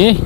Okay.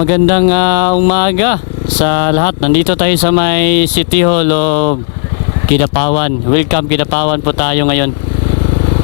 Magandang umaga sa lahat. Nandito tayo sa may City Hall of Kidapawan. Welcome Kidapawan po tayo ngayon.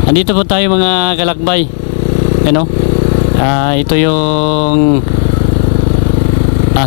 Nandito po tayo mga kalakbay. Ano? Ito yung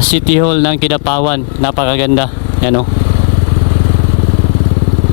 City Hall ng Kidapawan. Napakaganda. Ano?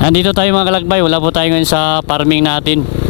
Nandito tayo mga kalakbay. Wala po tayo ngayon sa farming natin.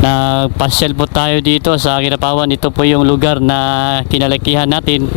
Nagpasyal po tayo dito sa Kidapawan. Ito po yung lugar na kinalakihan natin.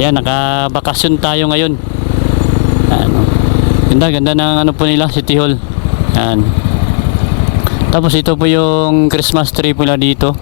Ayan, nakabakasyon tayo ngayon. Ano, ganda ng ano po nila, City Hall. Ayan. Tapos ito po yung Christmas tree pula dito.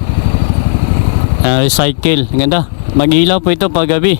Recycle, ganda. Mag-ilaw po ito pag gabi.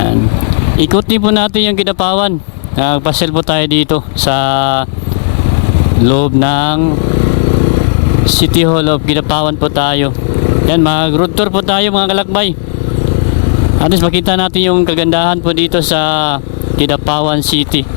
Ayan. Ikutin po natin yung Kidapawan. Nagpasyal po tayo dito sa loob ng City Hall of Kidapawan po tayo. Yan, mag-road tour po tayo mga kalakbay. At least makita natin yung kagandahan po dito sa Kidapawan City.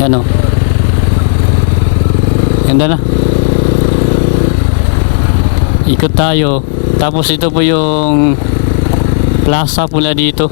Yan o. Ganda na. Ikot tayo. Tapos ito po yung plaza pula dito.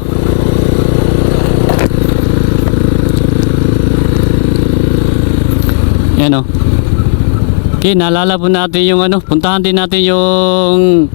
Yan o. Okay, naalala po natin yung ano, puntahan din natin yung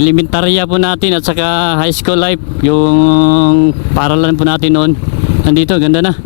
elementarya po natin at saka high school life, yung paralan po natin noon. Nandito, ganda na.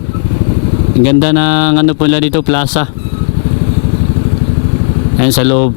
Ang ganda ng ano po nila dito, plaza. Ayan sa loob.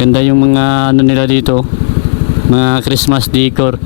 Ganda yung mga ano nila dito, mga Christmas decor.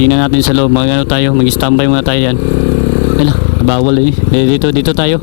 Tingnan natin sa loob, mag ano tayo, mag-standby muna tayo yan. Wala, bawal eh. Dito tayo.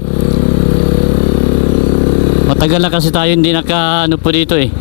Matagal na kasi tayo hindi naka ano po dito eh.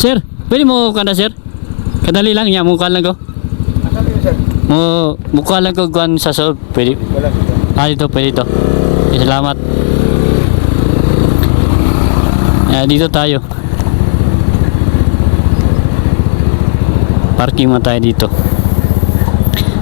Sir, pwede mo kanda sir? Kadali lang niya, mukha lang ko. Mukha lang ko guwan sa sob. Pwede? Dito, pwede ito. Salamat. Dito tayo. Parking mo tayo dito.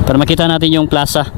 Para makita natin yung plaza.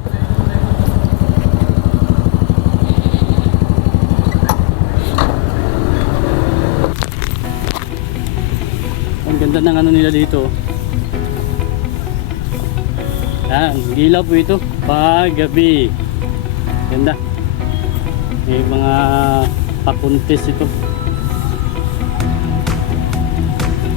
Ganda ng ano nila dito. Yan, gilaw po ito pag gabi. Ganda. May mga pakuntis ito.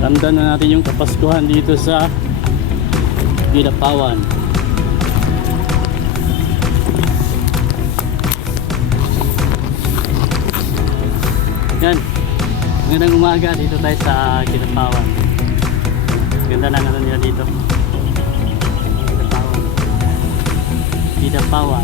Ramdam na natin yung kapaskuhan dito sa Kidapawan. Yan. Magandang umaga, dito tayo sa Kidapawan. Ganda ng ano nila dito. Kidapawan.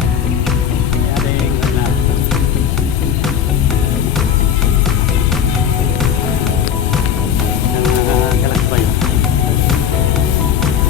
Yaring na. Ng kalakbay.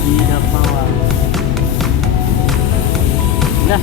Kidapawan. Na.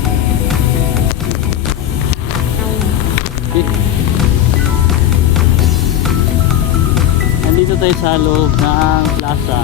Dito tayo sa loob ng plaza.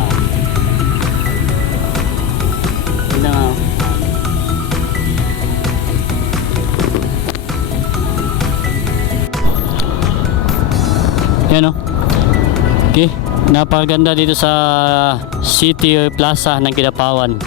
Yan nga. Yan o. Okay. Napakaganda dito sa City Plaza ng Kidapawan.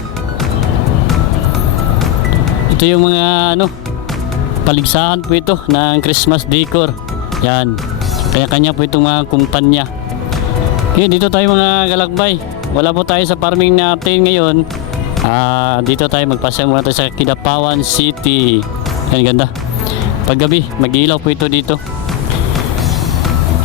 Ito yung mga ano, paligsahan po ito ng Christmas decor. Yan. Kanya-kanya po itong mga kumpanya. Okay, dito tayo mga kalakbay. Wala po tayo sa farming natin ngayon. Dito tayo magpasyal muna tayo sa Kidapawan City. Yan, ganda. Paggabi, mag-ilaw po ito dito.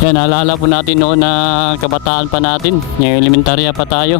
Yan, naalala po natin noon na kabataan pa natin. Yung elementarya pa tayo.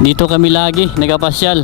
Dito kami lagi nagapasyal.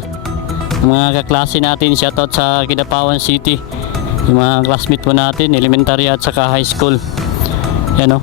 Yung mga kaklase natin, shoutout sa Kidapawan City. Yung mga classmate po natin, elementarya at saka high school. Yan o.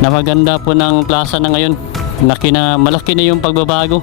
Napaganda po ng plaza na ngayon. Malaki na yung pagbabago.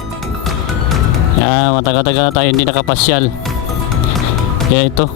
Matagal-tagal na tayo hindi nakapasyal. Kaya ito,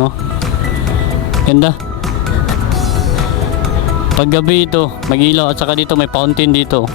no? Ganda. Paggabi ito, mag-ilaw at saka dito may fountain dito.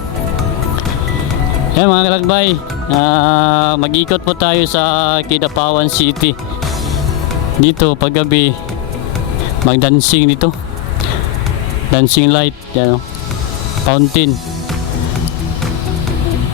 Yan mga kalakbay, mag-ikot po tayo sa Kidapawan City. Dito paggabi, mag-dancing dito. Dancing light, yan o. fountain.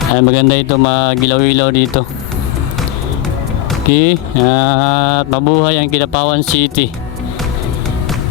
Ay, maganda ito, magilaw-ilaw dito. Okay, at mabuhay ang Kidapawan City.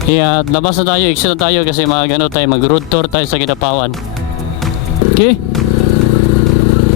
Okay, at labas na tayo, exit na tayo kasi mag road tour tayo sa Kidapawan. Okay,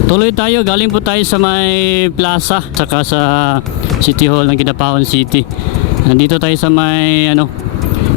tuloy tayo, galing po tayo sa may plaza saka sa City Hall ng Kidapawan City. Nandito tayo sa may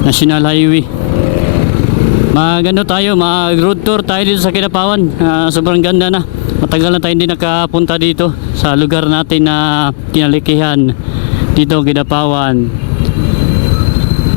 National Highway. Mag road tour tayo dito sa Kidapawan. Sobrang ganda na. Matagal na tayo hindi nakapunta dito sa lugar natin na kinalikihan dito Kidapawan.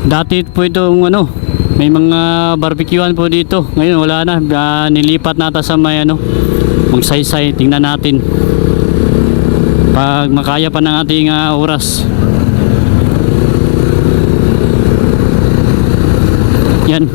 Dati po itong may mga barbecuean po dito. Ngayon wala na, nilipat nata sa may magsaysay. Tingnan natin pag makaya pa ng ating oras. Yan,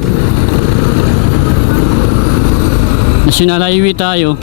National Highway tayo.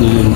Yan.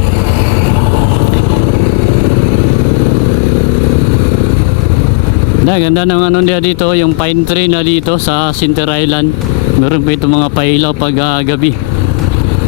Ganda ng dito, yung pine tree na dito sa Center Island. Meron po itong mga pailaw pag gabi.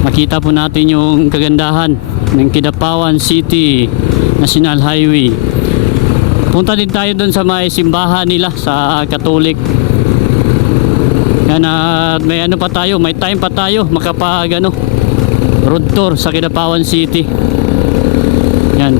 Makita po natin yung kagandahan ng Kidapawan City National Highway. Punta din tayo doon sa may simbahan nila sa Catholic. Yan, at may pa tayo, may time pa tayo makapag road tour sa Kidapawan City. Yan.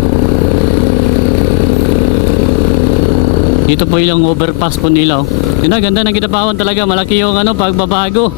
Dito po yung overpass po nila. Yun na, ganda ng Kidapawan talaga. Malaki yung pagbabago.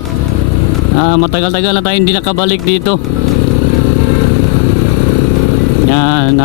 Matagal-tagal na tayo hindi nakabalik dito. Yan.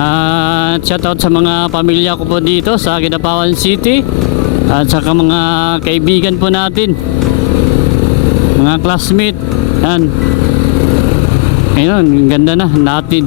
Shout out sa mga pamilya ko po dito sa Kidapawan City. At saka mga kaibigan po natin. Mga classmate. Yan. Ayun, ganda na. Dati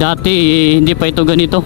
hindi pa ito ganito.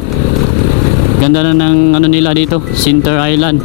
Ganda na ng nila dito, Center Island.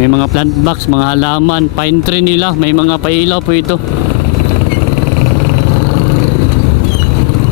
May mga plant box, mga halaman, pine tree nila, may mga pailaw po ito.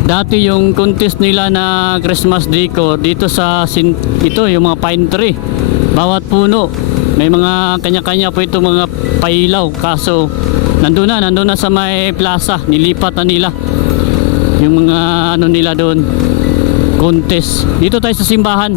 Dati yung contest nila na Christmas decor dito sa ito yung mga pine tree. Bawat puno may mga kanya-kanya po ito mga pailaw, kaso nandun na sa may plaza, nilipat na nila yung mga nila doon, contest. Dito tayo sa simbahan.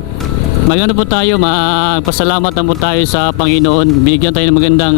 Po tayo, magpasalamat na po tayo sa Panginoon. Binigyan tayo ng magandang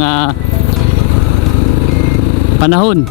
panahon,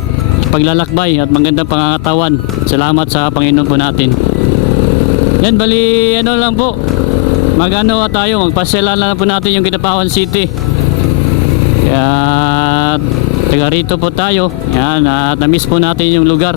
paglalakbay at magandang pangangatawan. Salamat sa Panginoon po natin. Yan, bali lang po. Magpasyalan lang po natin yung Kidapawan City. Kaya taga rito po tayo. Yan, at na-miss po natin yung lugar.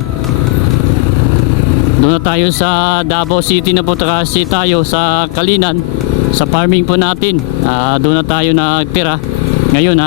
Doon na tayo sa Davao City na po kasi tayo sa Kalinan, sa farming po natin. Doon na tayo nagtira. Ngayon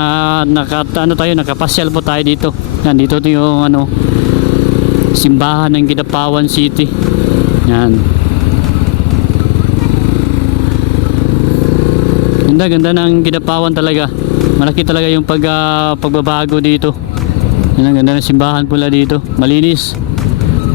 nakapasyal po tayo dito. Yan, dito yung simbahan ng Kidapawan City. Yan. Ganda ng Kidapawan talaga. Malaki talaga yung pagbabago dito. Yan, ang ganda ng simbahan pula dito.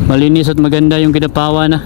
Malinis at maganda yung Kidapawan na.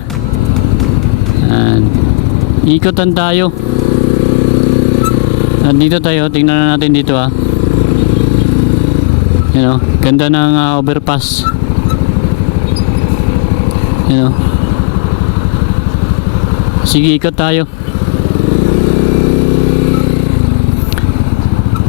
Ikotan tayo. At dito tayo, tingnan na natin dito ganda ng overpass. Sige, ikot tayo.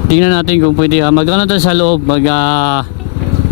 Tingnan natin kung pwede tayo sa loob,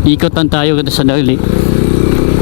ikotan tayo kada sa dali.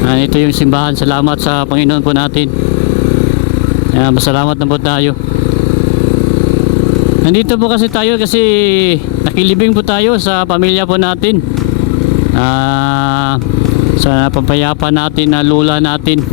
Ito yung simbahan. Salamat sa Panginoon po natin. Masalamat na po tayo. Nandito po kasi tayo kasi nakilibing po tayo sa pamilya po natin. Sa papayapa natin na lula natin.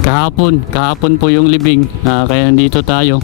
Kahapon po yung libing. Kaya nandito tayo.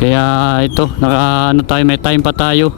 Kaya ito, may time pa tayo.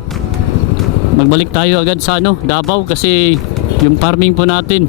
Magbalik tayo agad sa Davao kasi yung farming po natin.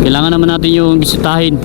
Kailangan naman natin yung bisitahin.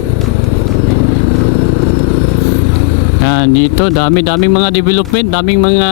Yan, dito daming mga development, daming mga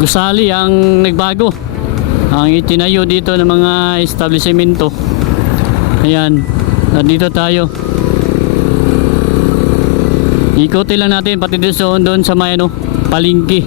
gusali ang nagbago. Ang itinayo dito ng mga establishmento. Ayan, dito tayo. Ikutin lang natin pati doon sa may palengke.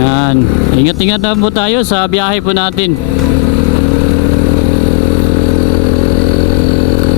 Yan. Ingat-ingat na po tayo sa biyahe po natin.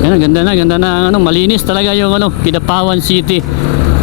Yan, ganda na ano, malinis talaga yung ano, Kidapawan City.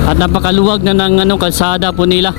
At napakaluwag na ng ano, kalsada po nila.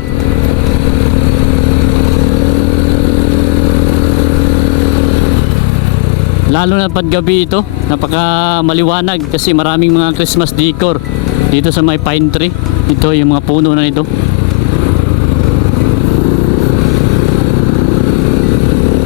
Lalo na pag gabi ito, napaka maliwanag kasi maraming mga Christmas decor dito sa may pine tree. Ito yung mga puno na ito.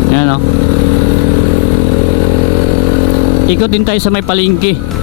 Yan o. Ikot din tayo sa may palengke.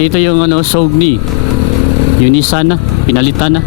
Dito yung ano, Sogni. Yung Nissan na, pinalitan na.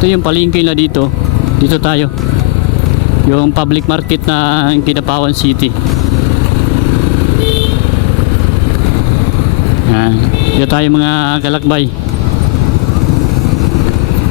Ito yung palengke na dito. Dito tayo. Yung public market na Kidapawan City. Dito tayo mga kalakbay.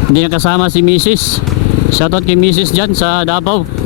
Hindi na kasama si Mrs. Shoutout kay Mrs. dyan sa Davao.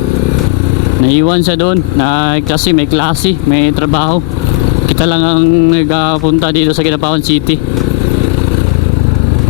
Naiwan siya doon kasi may klase, may trabaho. Kita lang ang nagpunta dito sa Kidapawan City.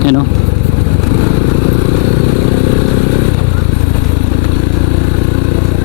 Yan o.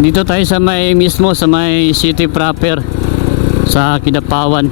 Dito tayo sa may mismo, sa may city proper, sa Kidapawan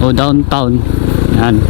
o downtown. Yan.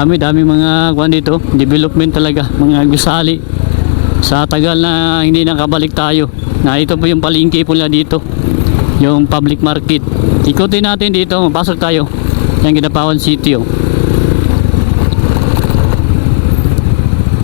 Dami mga kuwan dito, development talaga, mga gusali. Sa tagal na hindi nakabalik tayo. Na ito po yung palengke po nila dito. Yung public market. Ikutin natin dito, mapasok tayo. Yung Kidapawan City oh.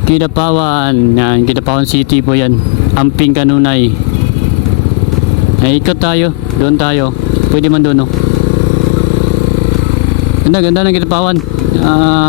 Kidapawan, yan, Kidapawan City po yan. Amping Kanunay. Ay, ikot tayo, doon tayo. Pwede man doon oh. Ganda ng Kidapawan.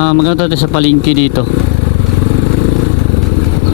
Maganda tayo sa palengke dito.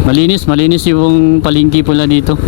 Malinis yung palengke pala dito.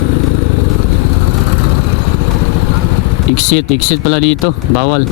Exit pala dito, bawal.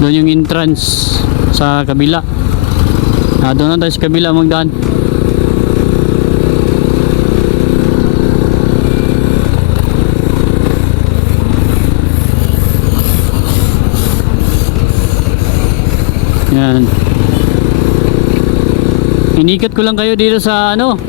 Doon yung entrance sa kabila. Doon na tayo sa kabila magdaan. Yan. Inikat ko lang kayo dito sa ano,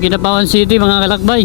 Kidapawan City mga kalakbay.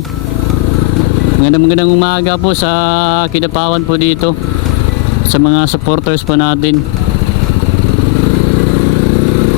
Magandang umaga po sa Kidapawan po dito. Sa mga supporters po natin.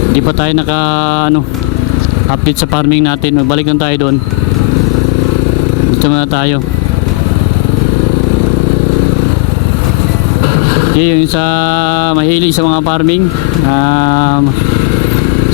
Di pa tayo naka ano, update sa farming natin. Magbalik lang tayo doon. Dito muna tayo. Yung sa mahilig sa mga farming,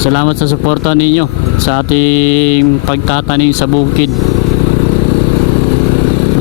salamat sa suporta ninyo sa ating pagtatanim sa bukid.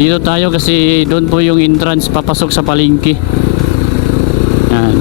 Dito tayo kasi doon po yung entrance papasok sa palengke. Yan.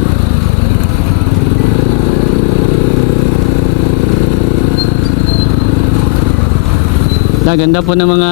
Ganda po ng mga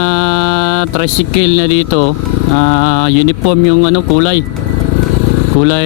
tricycle na dito. Uniform yung ano, kulay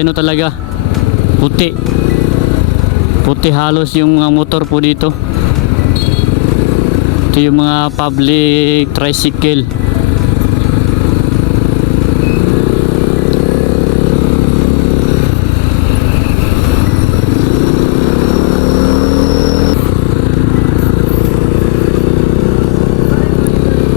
ano talaga, puti halos yung mga motor po dito. Ito yung mga public tricycle.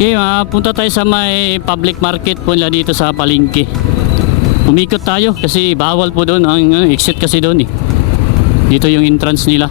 Okay, punta tayo sa may public market po nila dito sa palengke. Umikot tayo kasi bawal po doon ang exit kasi doon eh. Dito yung entrance nila.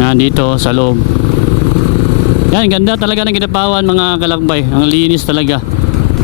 Yan dito sa loob. Yan, ganda talaga ng Kidapawan mga kalakbay. Ang linis talaga.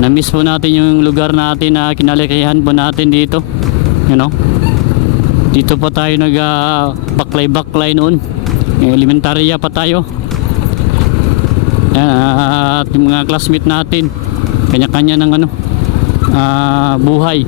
Na-miss po natin yung lugar natin na kinalikihan po natin dito. You know? Dito pa tayo baklay noon. Elementarya pa tayo. Yan, at yung mga classmate natin kanya-kanya ng ano, buhay.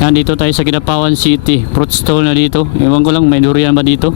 Yan, dito tayo sa Kidapawan City. Fruit stall na dito. Ewan ko lang, may durian ba dito?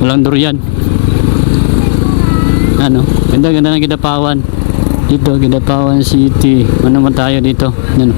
Walang durian. Ano, ganda ng Kidapawan. Dito, Kidapawan City. Ano man tayo dito? Ano?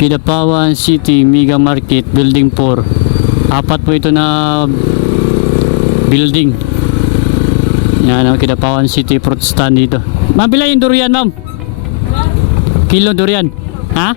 Kidapawan City Mega Market Building 4. Apat po ito na building. Yan ang Kidapawan City fruit stand dito. Ma'am, pila yung durian, ma'am? Kilo durian. Ha?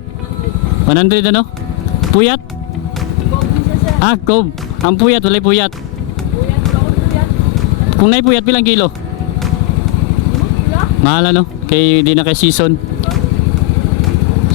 100 ano? Puyat? Kob. Ang puyat, walay puyat. Kung na'y puyat, pilang kilo? Mahal ano? Kaya di na kay season.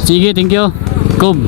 Sige, thank you. Kob.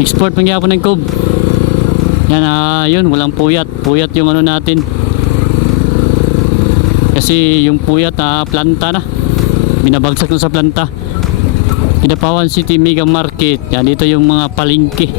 Export pang yapon ng kob. Yan, yun, walang puyat. Puyat yung ano natin. Kasi yung puyat planta na. Binabagsak na sa planta. Kidapawan City Mega Market. Yan, dito yung mga palengke.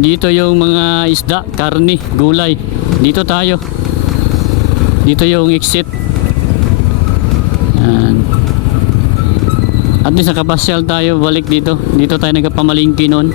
Dito yung mga isda, karne, gulay. Dito tayo. Dito yung exit. Yan. At least nakapasyal tayo balik dito. Dito tayo nagpamalingki noon.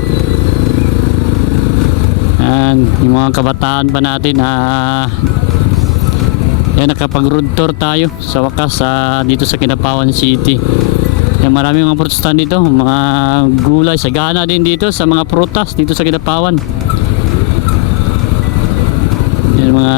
Yan, yung mga kabataan pa natin. Yan, nakapag-road tour tayo sa wakas dito sa Kidapawan City. Yan, maraming mga fruit stand dito, mga gulay, sagana din dito sa mga prutas dito sa Kidapawan. Yan, mga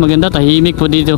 maganda, tahimik po dito.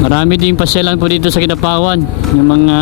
Marami ding pasyalan po dito sa Kidapawan. Yung mga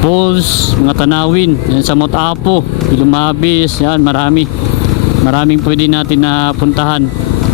falls, mga tanawin, yan sa Mount Apo, Ilumabis, yan maraming pwede natin na puntahan.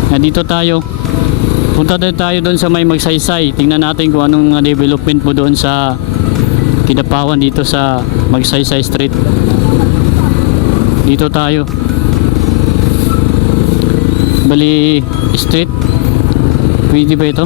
Yan, dito tayo. Punta tayo doon sa may Magsaysay. Tingnan natin kung anong development po doon sa Kidapawan dito sa Magsaysay Street. Dito tayo. Bali Street. Pwede ba ito?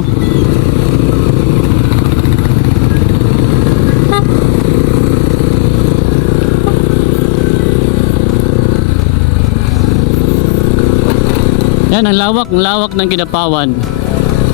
Yan, ang lawak ng Kidapawan.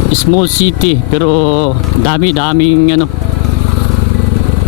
Small city pero daming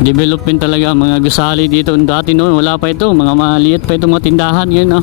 development talaga, mga gusali dito. Dati noon wala pa ito, mga maliit pa itong mga tindahan. Yan,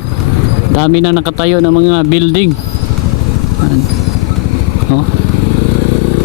dami na nakatayo ng mga building.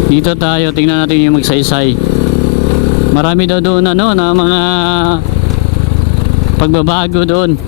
Dito tayo, tingnan natin yung Magsaysay. Marami daw doon na mga pagbabago doon.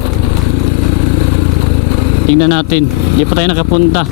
Tingnan natin, di pa tayo nakapunta.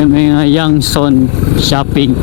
May mga Yangson shopping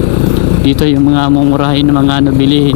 dito, yung mga mumurahin na mga bilihin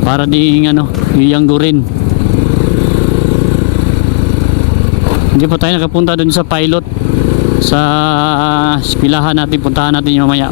para di yuyanggurin. Hindi pa tayo nakapunta dun sa pilot sa eskwelahan natin. Puntahan natin yung mamaya.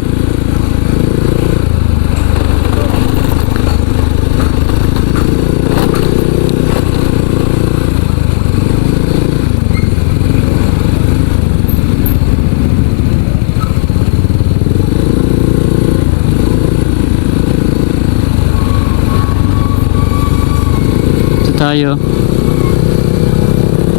Tayo.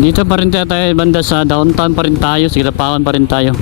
Dito pa rin tayo banda sa downtown pa rin tayo, sa Kidapawan pa rin tayo.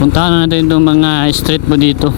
Puntahan natin itong mga street mo dito.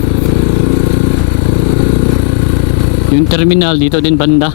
Yung terminal dito din banda.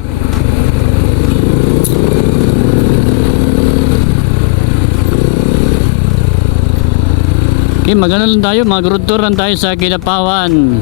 Okay, magano lang tayo, mag-road tour lang tayo sa Kidapawan.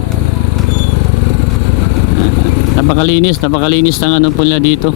Napakalinis ng pula dito.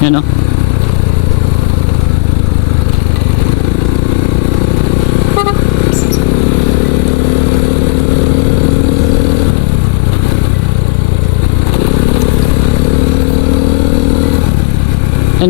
Yan o.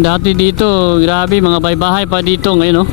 Dati dito, grabe, mga bahay pa dito ngayon, no?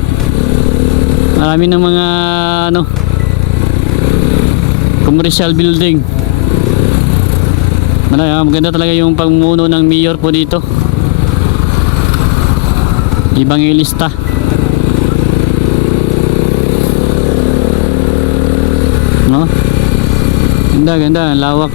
Marami ng mga commercial building. Maganda talaga yung pagmumuno ng mayor po dito. Ibangilista. No? Ganda, lawak.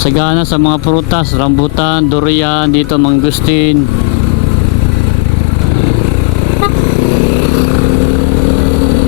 Sagana sa mga prutas, rambutan, durian, dito mangustin.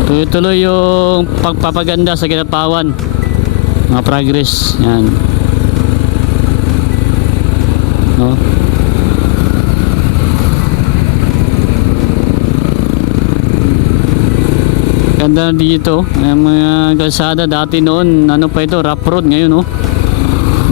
Tuloy-tuloy yung pagpapaganda sa Kidapawan. Mga progress. Yan. No? Ganda dito. Ang mga kalsada dati noon, ano pa ito, rough road ngayon, no?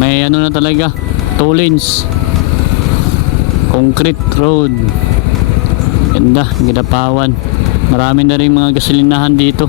May ano na talaga, 2 lanes. Concrete road. Ganda, Kidapawan. Marami na rin mga gasolinahan dito.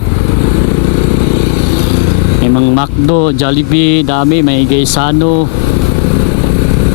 May mga McDo, Jollibee, dami. May Gaisano,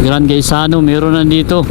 Grand Gaisano, meron na dito.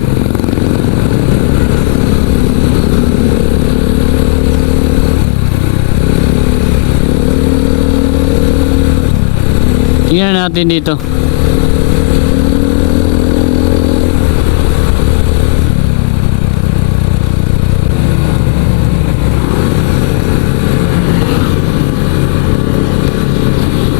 Tingnan natin dito.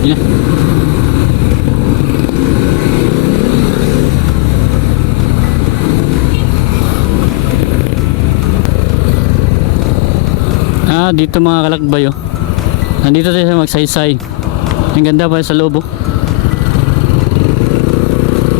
Yan. Dito mga kalakbay, oh. Nandito tayo sa Magsaysay. Ang ganda pa sa loob, oh.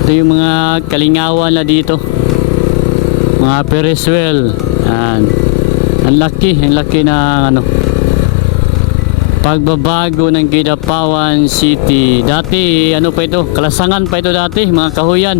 Ito yung mga kalingawan na dito, mga Ferris wheel. Ang laki na ano, pagbabago ng Kidapawan City. Dati ano pa ito, Kalasangan pa ito dati, mga kahuyan.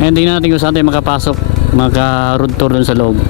Ngayon tingnan natin kung saan tayo makapasok, maka-road tour dun sa loob.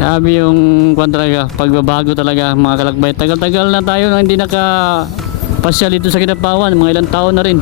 Sabi yung kwan talaga, pagbabago talaga mga kalakbay. Tagal-tagal na tayo na hindi nakapasyal dito sa Kidapawan, mga ilang taon na rin.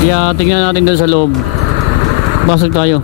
Kaya tingnan natin doon sa loob. Pasok tayo.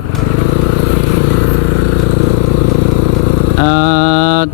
At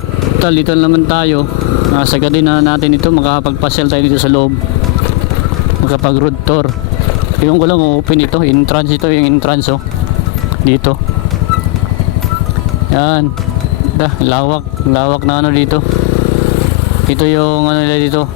dito naman tayo. Sagadin na natin ito, makapagpasyal tayo dito sa loob. Makapag road tour. Yung ko lang open ito, entrance ito, yung entrance, oh. Dito. Yan. Lawak na ano dito. Ito yung ano nila dito.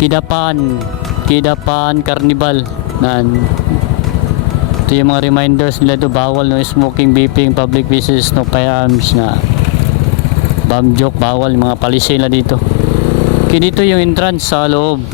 Kidapawan Carnival. Yan. Ito yung mga reminders nila dito. Bawal no smoking, vaping, public places, no firearms na. Bomb joke, bawal. Mga palisi na dito. Okay, dito yung entrance sa loob.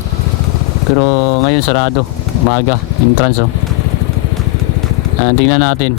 Pero ngayon sarado. Umaga. Entrance, oh. Tingnan natin.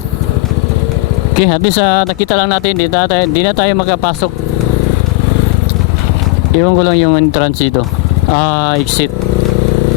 Okay, at least nakita lang natin, di na tayo makapasok. Iwan ko lang yung entrance dito. Exit.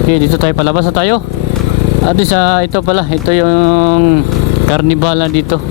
Okay, dito tayo, palabas na tayo. At least ito pala, ito yung carnival na dito.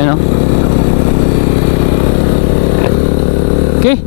Yan, oh. Okay.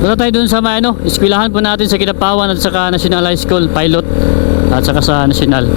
Punta tayo dun sa eskwelahan po natin sa Kidapawan at saka National High School, Pilot at saka sa National.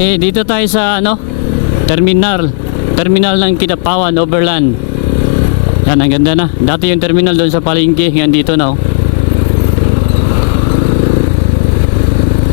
Dito tayo sa terminal ng Kidapawan Overland. Yan, ang ganda na. Dati yung terminal doon sa palengke, yan dito na, oh.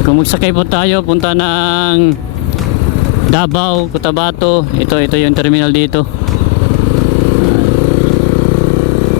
Kung magsakay po tayo, punta ng Davao, Cotabato, ito yung terminal dito.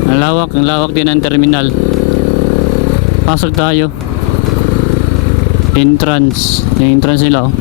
Ang lawak din ang terminal. Pasok tayo. Entrance, yung entrance nila, oh.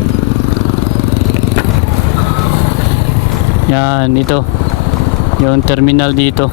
Yan, ito yung terminal dito.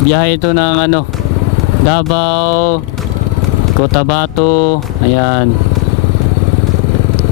Biyahe ito ng ano, Davao, Cotabato, ayan,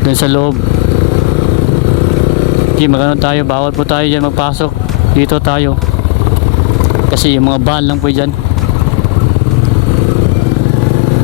dun sa loob. Okay, magano tayo, bawal po tayo dyan magpasok. Dito tayo kasi yung mga van lang po dyan,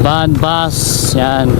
van, bus, yan.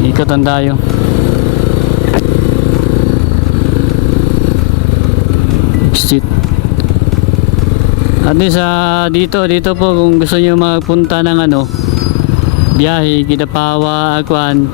Ikotan tayo. Exit. At least dito po kung gusto nyo magpunta ng ano, biyahe, Kidapawa, Akuan,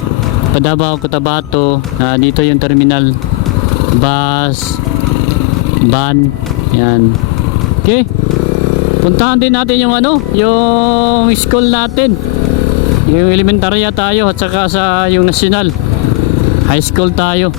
Davao, Cotabato, dito yung terminal, bus, van, yan. Okay, puntahan din natin yung ano, yung school natin, yung elementarya tayo, at saka sa yung national high school tayo.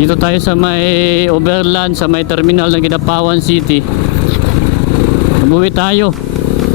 Dito tayo sa may overland, sa may terminal ng Kidapawan City. Umuwi tayo.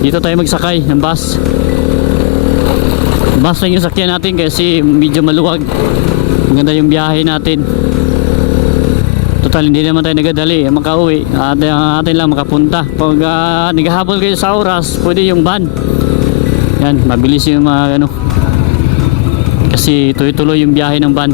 Dito tayo magsakay ng bus. Bus lang yung sakyan natin kasi medyo maluwag. Maganda yung biyahe natin. Total, hindi naman tayo nagadali makauwi. Atin lang makapunta. Pag naghahabol kayo sa oras, pwede yung van. Yan, mabilis yung mga ano. Kasi tuloy-tuloy yung biyahe ng van.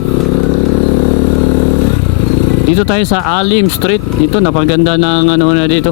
Dito tayo sa Alim Street. Ito napaganda ng ano na dito,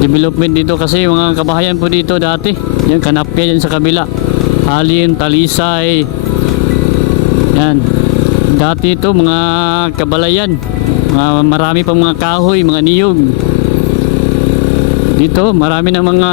development dito, kasi mga kabahayan po dito dati. Yan, Kanapya yan sa kabila. Alim, Talisay. Yan. Dati ito mga kabalayan. Marami pang mga kahoy, mga niyog. Dito marami ng mga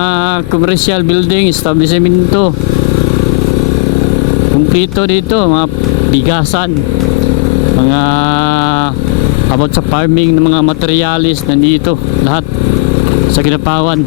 commercial building, establishmento. Kumplito dito, mga bigasan, mga about sa farming ng mga materialis nandito lahat sa Kidapawan.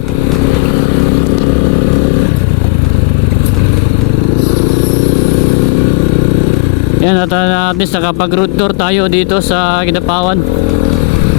Yan, at least nakapag road tour tayo dito sa Kidapawan.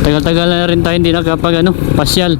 Tagal-tagal na rin tayo hindi nakapag ano, pasyal.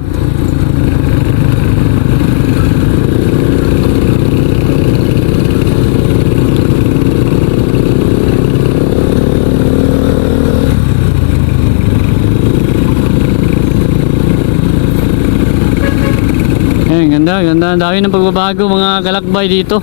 Ganda, ang dami ng pagbabago mga kalakbay dito.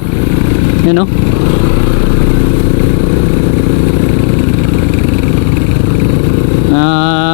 Yan, oh.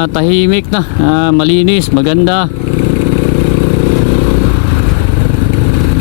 Tahimik na, malinis, maganda.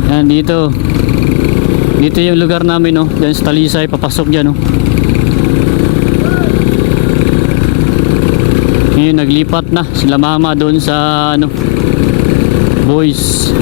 Yan, dito yung lugar namin, oh. Diyan sa Talisay, papasok dyan, oh. Ngayon naglipat na sila mama doon sa ano, Boys.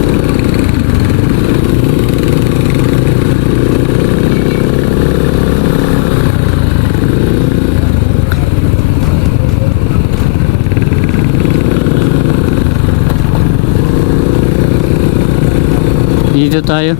Dito tayo.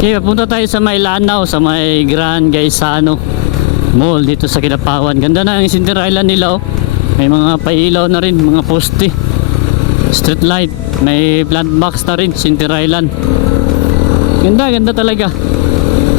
Okay, papunta tayo sa may Lanao, sa may Grand Gaisano Mall dito sa Kidapawan. Ganda na ang Center Island nila, oh. May mga pailaw na rin, mga poste, street light, may plant box na rin, Center Island. Ganda talaga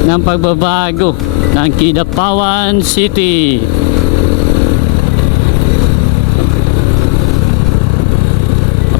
ng pagbabago ng Kidapawan City.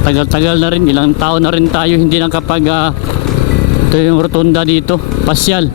Tagal-tagal na rin, ilang taon na rin tayo hindi nakapag ito yung rotunda dito, pasyal.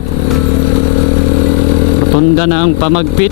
Rotunda ng Pamagpit.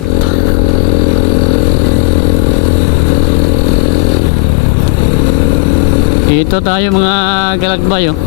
Ito tayo mga kalakbay, oh.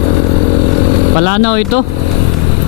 Palanaw ito,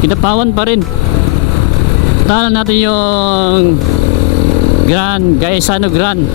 Kidapawan pa rin. Tahan natin yung Grand Gaisano Grand.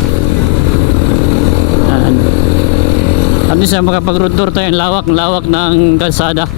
At least makapag-road tour tayo. Ang lawak ng kalsada.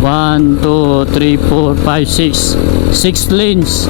1, 2, 3, 4, 5, 6 lanes.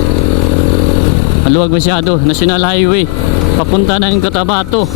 maluwag masyado. National Highway papunta ng Cotabato.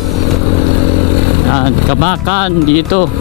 Yan, Kabakan dito.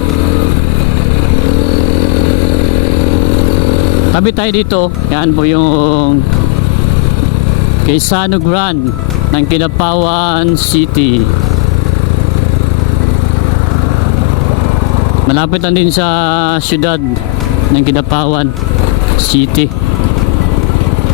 Tabi tayo dito. Yan po yung Quezano Grand ng Kidapawan City. Malapit lang din sa syudad ng Kidapawan City.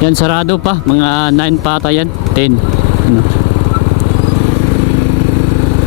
Yan, sarado pa, mga 9 pa ata yan, 10 ano.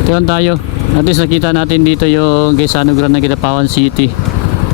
Ito lang tayo. At least nakita natin dito yung Quezano Grand ng Kidapawan City.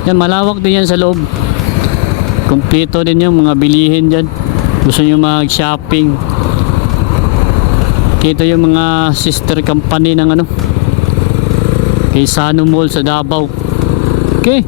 Yan, malawak din yan sa loob. Kompleto din yung mga bilihin dyan. Gusto nyo mag-shopping. Ito yung mga sister company ng ano, Quezano Mall sa Davao. Okay.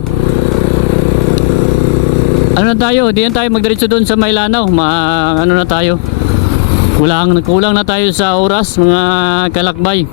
Ano na tayo? Di na tayo magdiretso doon sa Mailanaw. Ano na tayo? Kulang na tayo sa oras, mga kalakbay.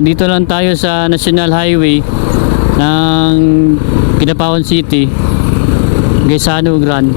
Dito lang tayo sa National Highway ng Kidapawan City, Quezano Grand.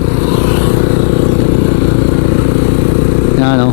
Ano?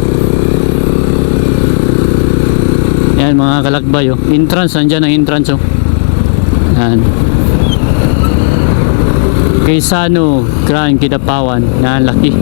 Yan mga kalakbay, oh. Entrance, nandiyan ang entrance, oh. Yan. Quezano Grand Kidapawan. Yan, laki.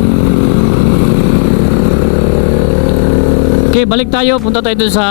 Okay, balik tayo. Punta tayo dun sa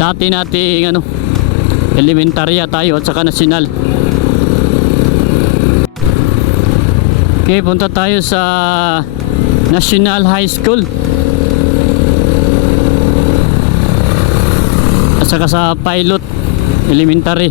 dati nating ano, elementarya tayo at saka national. Okay, punta tayo sa National High School at saka sa Pilot Elementary,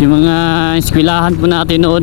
yung mga eskwelahan po natin noon.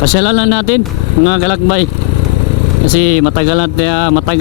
Pasyalan lang natin mga kalakbay kasi matagal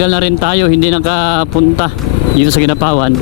na rin tayo hindi nakapunta dito sa Kidapawan.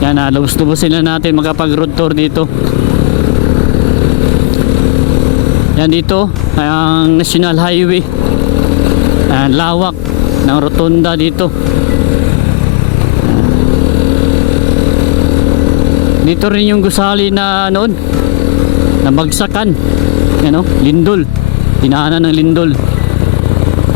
Yan, lubos-lubosin na natin makapag road tour dito. Yan, dito ang National Highway. Lawak ng rotunda dito. Dito rin yung gusali na noon na bagsakan, ano, lindol, tinaanan ng lindol,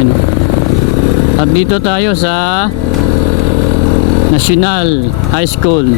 ano. At dito tayo sa National High School.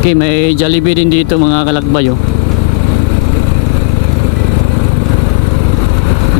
Okay, may Jollibee din dito mga kalakbay, oh.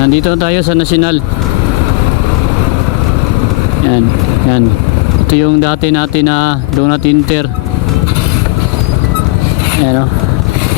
Nandito tayo sa National. Yan, yan. Ito yung dati natin na donut inter. Ayan, o.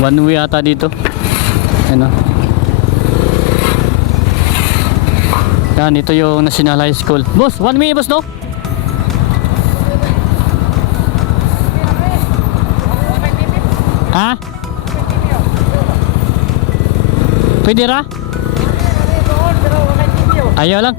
One way ata dito. Ayan, o. Yan, ito yung National High School. Boss, one way boss, no? Ha? Pwede ra? Ayaw lang.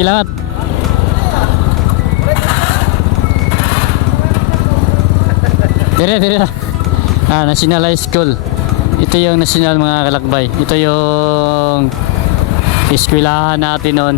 Ilangat. Dire. National High School. Ito yung national mga kalakbay. Ito yung eskwelahan natin noon.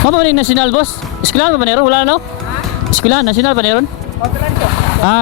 Ano ba yung national, boss? Eskwelahan ba meron? Wala, no? Eskwelahan, national ba meron?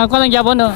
Ko lang Japon, no?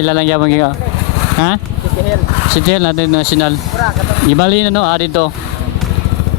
Ilalang Japon ka. Ha? City Hall natin national. Ibali na, no? Dito.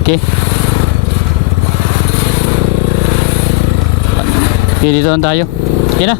Okay. Okay, dito lang tayo. Okay na.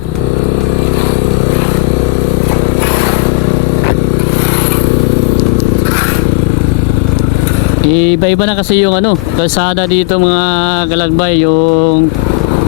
Iba-iba na kasi yung ano, kalsada dito mga kalagbay, yung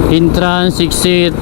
entrance, exit.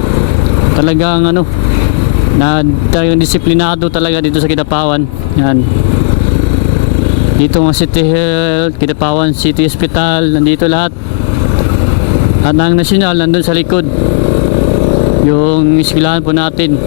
Talagang ano, na talagang disiplinado talaga dito sa Kidapawan. Yan. Dito ang City Hall, Kidapawan City Hospital, nandito lahat. At ang national nandun sa likod. Yung eskwelahan po natin.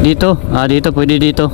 Dito, dito pwede dito.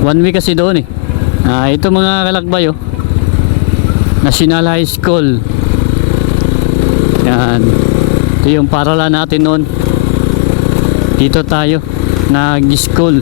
One way kasi doon, eh. Ito mga kalakbay, oh. National High School. Yan. Ito yung paralan natin noon. Dito tayo nag-school.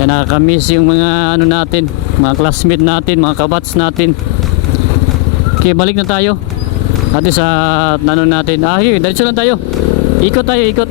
Yan, nakakamiss yung mga ano natin, mga classmate natin, mga kabats natin. Okay, balik na tayo. At sa ano natin. Diretso lang tayo. Ikot tayo, ikot.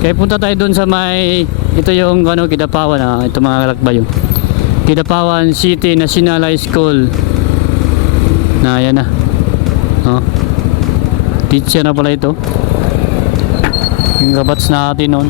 Kaya punta tayo dun sa may, ito yung ano, Kidapawan, ito mga kalakbay, Kidapawan City National High School. Na, yan na. Oh. Teacher na pala ito. Yung kabats natin noon.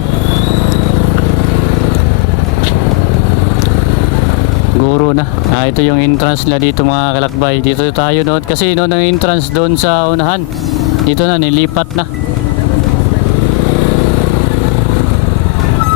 Guro na. Ito yung entrance nila dito mga kalakbay. Dito tayo noon. Kasi noon ang entrance doon sa unahan. Dito na, nilipat na.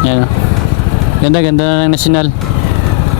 Yan o. Ganda, ganda na ng National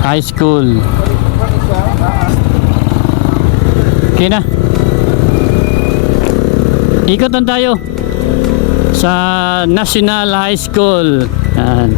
High School. Okay na. Ikotan tayo sa National High School. Yan.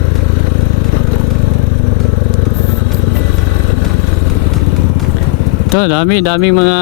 Ito, daming mga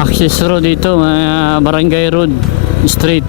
access road dito, mga barangay road, street.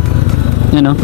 Yan o.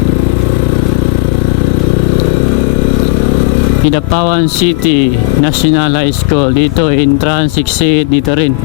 Kidapawan City National High School. Dito, entrance, exit, dito rin.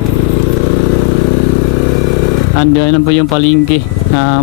Andiyan po yung palengke,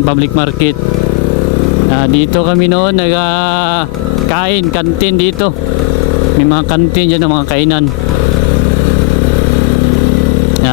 public market. Dito kami noon nagkain, kantin dito. May mga kantin dyan, mga kainan.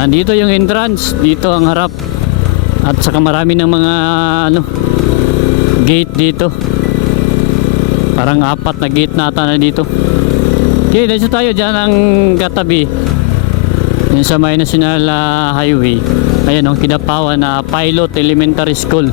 Dito yung entrance, dito ang harap. At saka marami ng mga gate dito. Parang 4 na gate na ata na dito. Okay, dito tayo dyan ang katabi. Yung sa may National Highway. Ayan o, Kidapawan na Pilot Elementary School.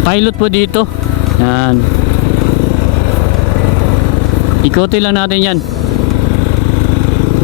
Pilot po dito. Yan. Ikutin lang natin yan.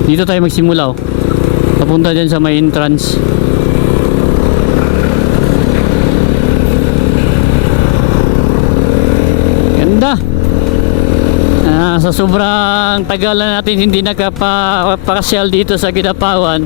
Dito tayo magsimula o. Papunta dyan sa may entrance. Ganda. Sa sobrang tagal na natin hindi nakapakasyal dito sa Kidapawan,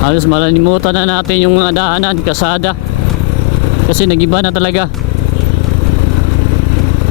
halos malalimutan na natin yung mga daanan, kasada, kasi nagiba na talaga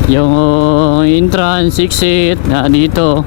yung entrance, exit. Dito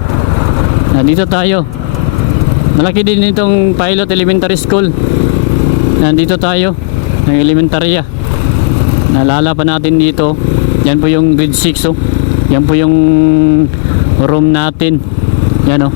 tayo. Malaki din itong Pilot Elementary School. Nandito tayo ng elementarya. Naalala pa natin dito. Yan po yung grade 6 oh. Yan po yung room natin. Yan oh.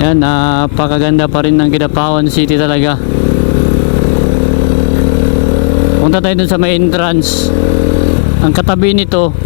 Yan, napakaganda pa rin ng Kidapawan City talaga. Punta tayo dun sa may entrance. Ang katabi nito,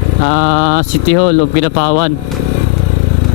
City Hall of Kidapawan.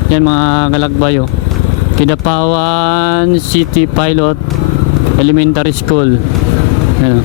Yan mga kalakbayo. Kidapawan City Pilot Elementary School. Yan.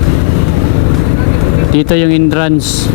Dito yung entrance.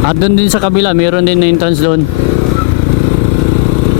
At doon din sa kabila, mayroon din na entrance doon.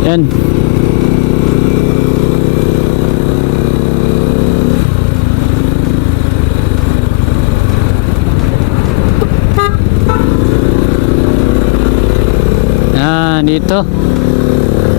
Yan.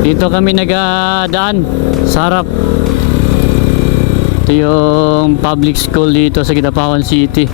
Dito kami nagadaan sa harap. Ito yung public school dito sa Kidapawan City.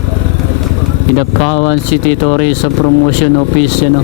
Kidapawan City Tourism Promotion Office, yan o.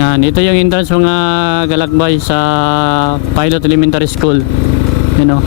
Yan, ito yung entrance mga galakbay sa Pilot Elementary School. Yan o.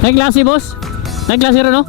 Nagklase boss? Nagklase rin o?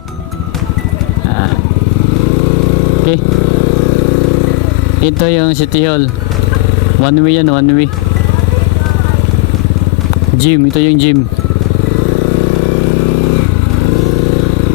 Okay. Ito yung City Hall. One way yan, one way. Gym, ito yung gym.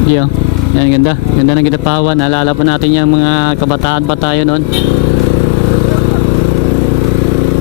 Yan, ganda. Ganda ng Kidapawan. Naalala pa natin yung mga kabataan pa tayo noon.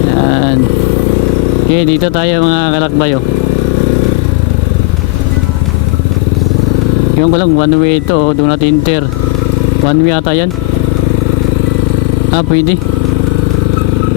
Yan. Okay, dito tayo mga kalakbayo. Yung ko lang, one way ito. Do not enter. One way ata yan. Pwede.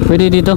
Pwede dito.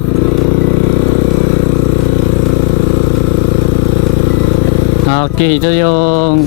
Okay, ito yung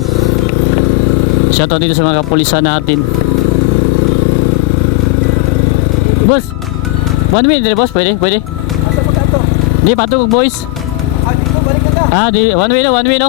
shoutout dito sa mga kapulisan natin. Boss, one way dire boss, pwede? Pwede? Asa pa to? Di, patugog boys. Dito, balik ka na. Di, one way no?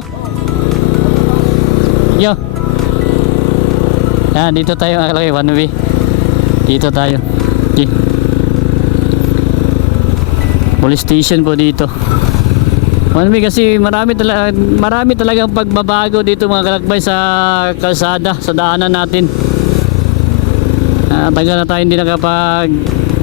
Yo. Yan, dito tayo, one way. Dito tayo. Okay. police station po dito. Manmi kasi marami talagang pagbabago dito mga kalakbay sa kalsada, sa daanan natin. Tagal na tayo hindi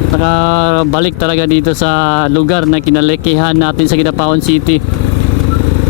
nakabalik talaga dito sa lugar na kinalikihan natin sa Kidapawan City.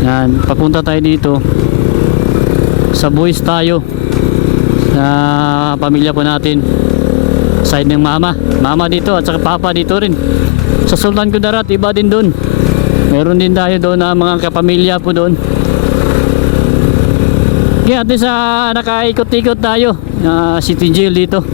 Yan, papunta tayo dito. Sa Buwis tayo. Sa pamilya po natin. Side ng mama dito at saka papa dito rin. Sa Sultan Kudarat, iba din doon. Meron din tayo doon na mga kapamilya po doon. Kaya at least nakaikot-ikot tayo. City Jail dito.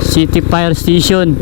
City Fire Station.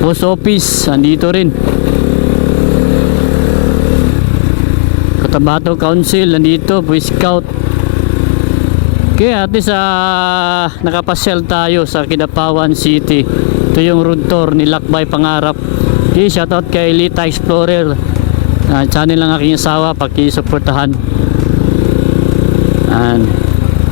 Post Office, andito rin. Cotabato Council, andito. Boy Scout. Kaya at least nakapasyal tayo sa Kidapawan City. Ito yung road tour ni Lakbay Pangarap. Okay, shoutout kay Elita Explorer. Channel ng aking asawa, pakisuportahan.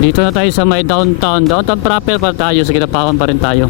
Dito na tayo sa may downtown proper pa tayo, sa Kidapawan pa rin tayo.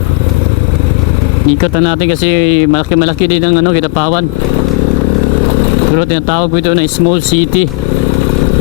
Ikot na natin kasi malaki din ang Kidapawan. Pero tinatawag ko ito na small city,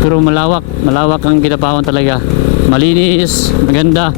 pero malawak ang Kidapawan talaga. Malinis, maganda,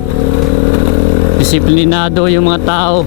disiplinado yung mga tao.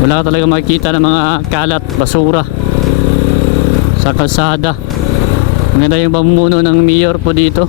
Wala ka talaga makikita ng mga kalat, basura sa kalsada. Maganda yung pamumuno ng mayor po dito.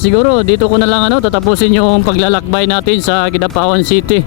Siguro dito ko na lang tatapusin yung paglalakbay natin sa Kidapawan City.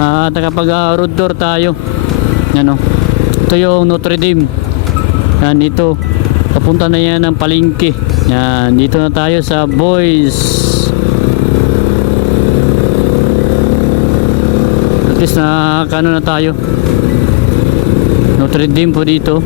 At nakapag road tour tayo. Ito yung Notre Dame. Yan, ito. Papunta na yan ng palengke. Yan, dito na tayo sa Boys. At least na tayo. Notre Dame po dito.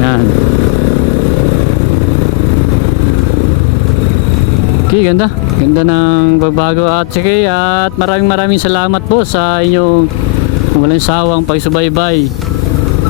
Yan. Okay, ganda ng pagbago at sige, at maraming salamat po sa inyong walang sawang pagsubaybay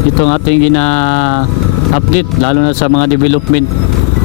itong ating update, lalo na sa mga development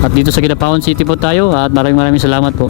at dito sa Kidapawan City po tayo, at maraming salamat po.